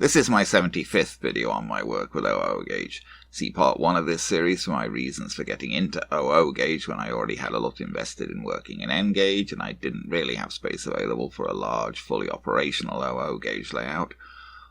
This is my 75th video on my work with OO gauge. See part 1 of this series for my reasons for getting into OO gauge when I already had a lot invested in working in N gauge and I didn't really have space available for a large, fully operational OO gauge layout.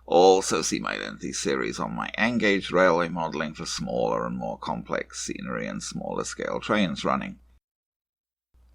Also see my lengthy series on my N gauge railway modelling for smaller and more complex scenery and smaller scale trains running.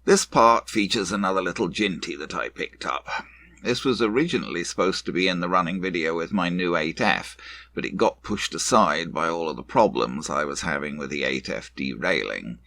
This part features another little Jinty that I picked up. This was originally supposed to be in the running video with my new 8F, but it got pushed aside by all of the problems I was having with the 8F derailing.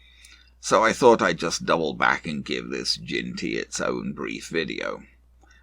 So I thought I'd just double back and give this Jinty its own brief video.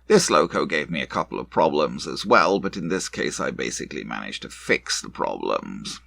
This loco gave me a couple of problems as well, but in this case I basically managed to fix the problems.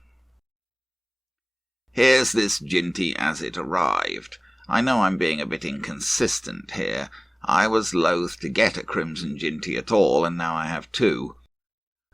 Here's this Jinty as it arrived. I know I'm being a bit inconsistent here. I was loath to get a Crimson Jinty at all, and now I have two.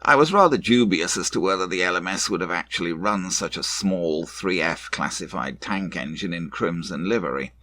I was rather dubious as to whether the LMS would have actually run such a small 3F classified tank engine in crimson livery.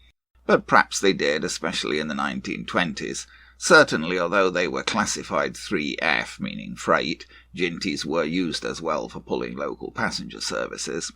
But perhaps they did, especially in the 1920s. Certainly, although they were classified 3F, meaning freight, Jintys were used as well for pulling local passenger services.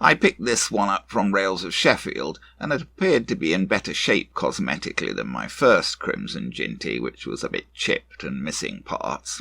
I picked this one up from Rails of Sheffield, and it appeared to be in better shape cosmetically than my first Crimson Jinty, which was a bit chipped and missing parts.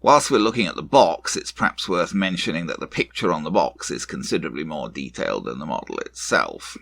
Whilst we're looking at the box, it's perhaps worth mentioning that the picture on the box is considerably more detailed than the model itself.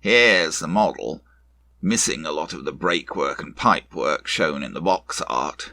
Here's the model, missing a lot of the brakework and pipework shown in the box art.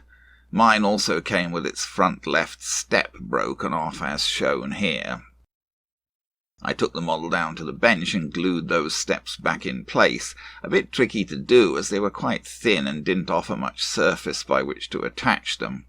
Mine also came with its front left step broken off as shown here. I took the model down to the bench and glued those steps back in place, a bit tricky to do as they were quite thin and didn't offer much surface by which to attach them.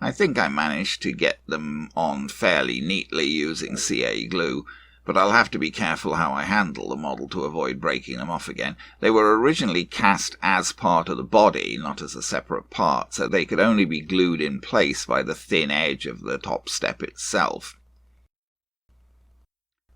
I think I managed to get them on fairly neatly using CA glue, but I'll have to be careful how I handle the model to avoid breaking them off again. They were originally cast as part of the body, not as a separate part, so they could only be glued in place by the thin edge of the top step itself.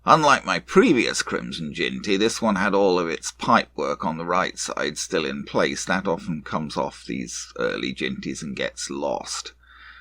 Unlike my previous Crimson Jinty, this one had all of its pipework on the right side still in place. That often comes off these early Jintys and gets lost.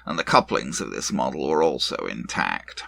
And the couplings of this model were also intact.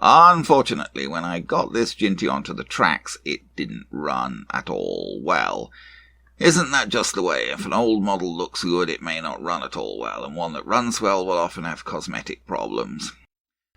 Unfortunately, when I got this Jinty onto the tracks, it didn't run at all well. Isn't that just the way? If an old model looks good, it may not run at all well, and one that runs well will often have cosmetic problems.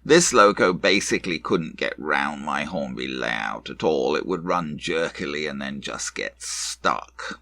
This loco basically couldn't get round my Hornby layout at all. It would run jerkily and then just get stuck.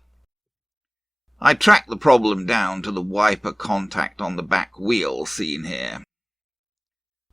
I tracked the problem down to the wiper contact on the back wheel seen here.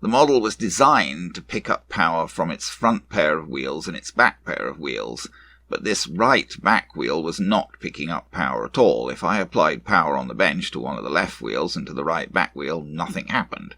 The model was designed to pick up power from its front pair of wheels and its back pair of wheels, but this right back wheel was not picking up power at all. If I applied power on the bench to one of the left wheels and to the right back wheel, nothing happened,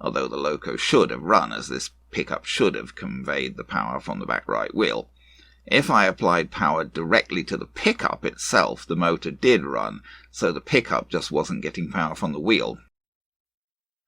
although the loco should have run, as this pickup should have conveyed the power from the back right wheel. If I applied power directly to the pickup itself, the motor did run, so the pickup just wasn't getting power from the wheel.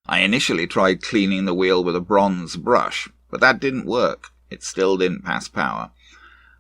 I initially tried cleaning the wheel with a bronze brush, but that didn't work. It still didn't pass power.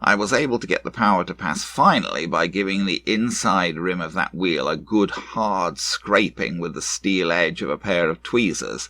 I was able to get the power to pass finally by giving the inside rim of that wheel a good hard scraping with the steel edge of a pair of tweezers.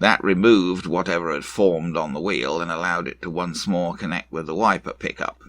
That removed whatever had formed on the wheel and allowed it to once more connect with the wiper pickup.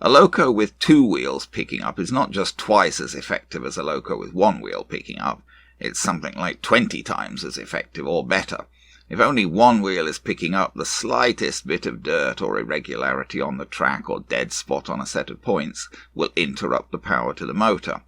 A loco with two wheels picking up is not just twice as effective as a loco with one wheel picking up. It's something like 20 times as effective or better. If only one wheel is picking up, the slightest bit of dirt or irregularity on the track or dead spot on a set of points will interrupt the power to the motor.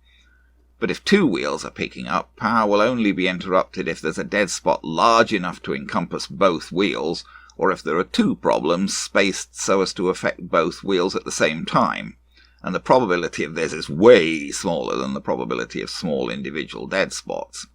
But if two wheels are picking up, power will only be interrupted if there's a dead spot large enough to encompass both wheels, or if there are two problems spaced so as to affect both wheels at the same time. And the probability of this is way smaller than the probability of small individual dead spots.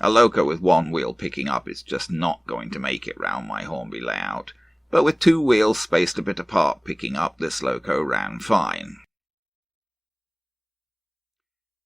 A loco with one wheel picking up is just not going to make it round my Hornby layout, but with two wheels spaced a bit apart picking up, this loco ran fine.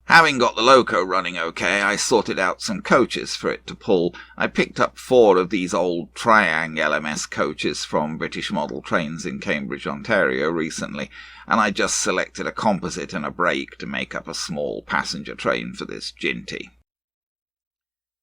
Having got the loco running okay, I sorted out some coaches for it to pull. I picked up 4 of these old Triangle LMS coaches from British Model Trains in Cambridge, Ontario recently, and I just selected a composite and a brake to make up a small passenger train for this Jinty.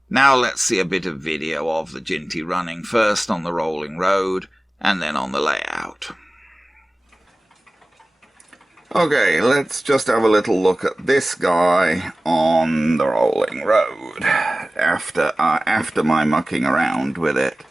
Now let's see a bit of video of the Jinty running, first on the rolling road and then on the layout. Okay, let's just have a little look at this guy on the rolling road after my mucking around with it.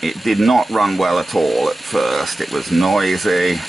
It did not run well at all at first. It was noisy,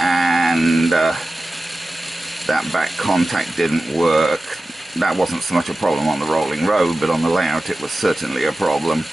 and that back contact didn't work. That wasn't so much a problem on the rolling road, but on the layout it was certainly a problem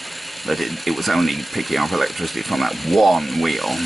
that it was only picking up electricity from that one wheel.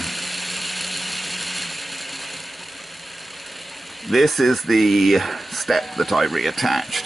This is the step that I reattached,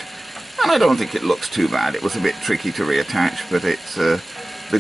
and I don't think it looks too bad. It was a bit tricky to reattach, but it's the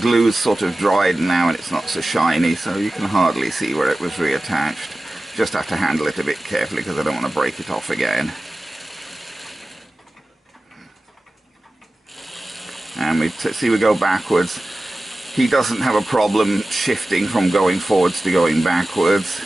glue's sort of dried now and it's not so shiny, so you can hardly see where it was reattached. Just have to handle it a bit carefully because I don't want to break it off again. And we go backwards. He doesn't have a problem shifting from going forwards to going backwards,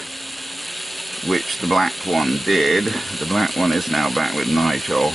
which the black one did. The black one is now back with Nigel,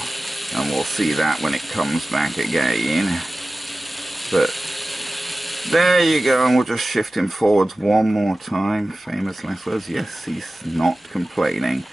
and we'll see that when it comes back again. But there you go, and we'll just shift him forwards one more time. Famous last words. Yes, he's not complaining.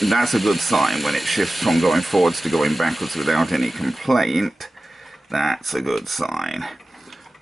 That's a good sign when it shifts from going forwards to going backwards without any complaint. That's a good sign.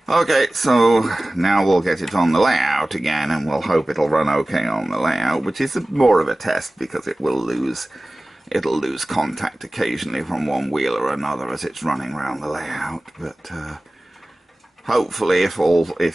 Okay, so now we'll get it on the layout again, and we'll hope it'll run okay on the layout, which is more of a test because it'll lose contact occasionally from one wheel or another as it's running around the layout. But hopefully, if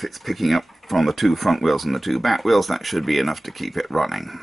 it's picking up from the 2 front wheels and the 2 back wheels, that should be enough to keep it running.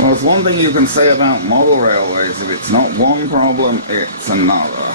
Well, it's one thing you can say about model railways: if it's not one problem, it's another.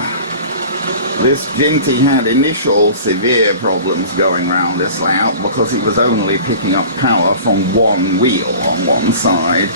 This Jinty had initial severe problems going around this layout because he was only picking up power from one wheel on one side.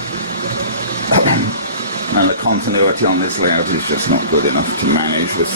And the continuity on this layout is just not good enough to manage with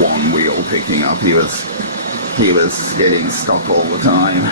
one wheel picking up. He was getting stuck all the time.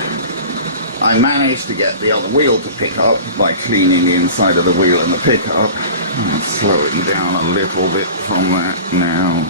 I managed to get the other wheel to pick up by cleaning the inside of the wheel in the pickup. I'm slowing down a little bit from that now.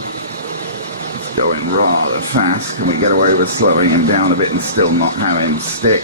Going rather fast. Can we get away with slowing him down a bit and still not have him stick?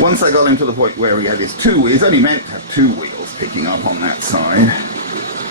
Once I got him to the point where he had his 2 wheels, he's only meant to have 2 wheels picking up on that side.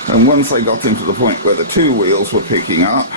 And once I got him to the point where the 2 wheels were picking up,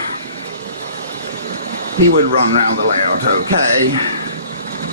he would run around the layout okay,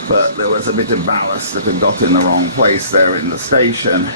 but there was a bit of ballast that had got in the wrong place there in the station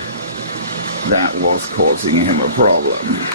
that was causing him a problem.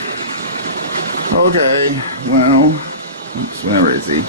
Okay, well, oops, where is he?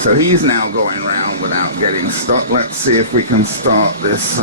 So he's now going round without getting stuck. Let's see if we can start this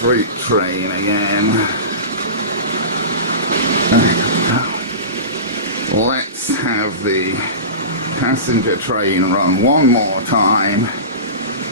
freight train again. Let's have the passenger train run one more time,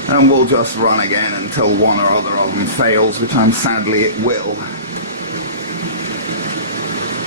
and we'll just run again until one or other of them fails, which sadly it will.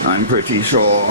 I'm pretty sure.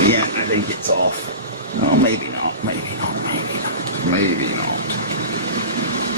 Yeah, I think it's off. Oh, maybe not, maybe not, maybe not, maybe not.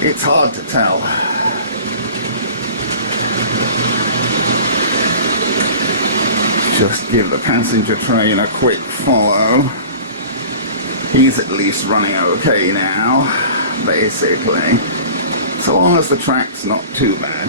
It's hard to tell. Just give the passenger train a quick follow. He's at least running okay now, basically. So long as the track's not too bad,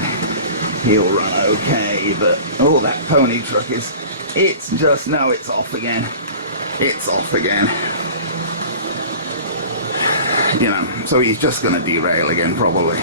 he'll run okay. But, oh, that pony truck it's just, no, it's off again. It's off again. You know, so he's just going to derail again, probably.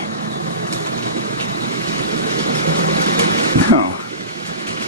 Oh,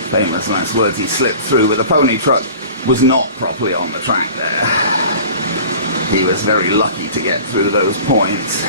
famous last words, he slipped through, but the pony truck was not properly on the track there. He was very lucky to get through those points.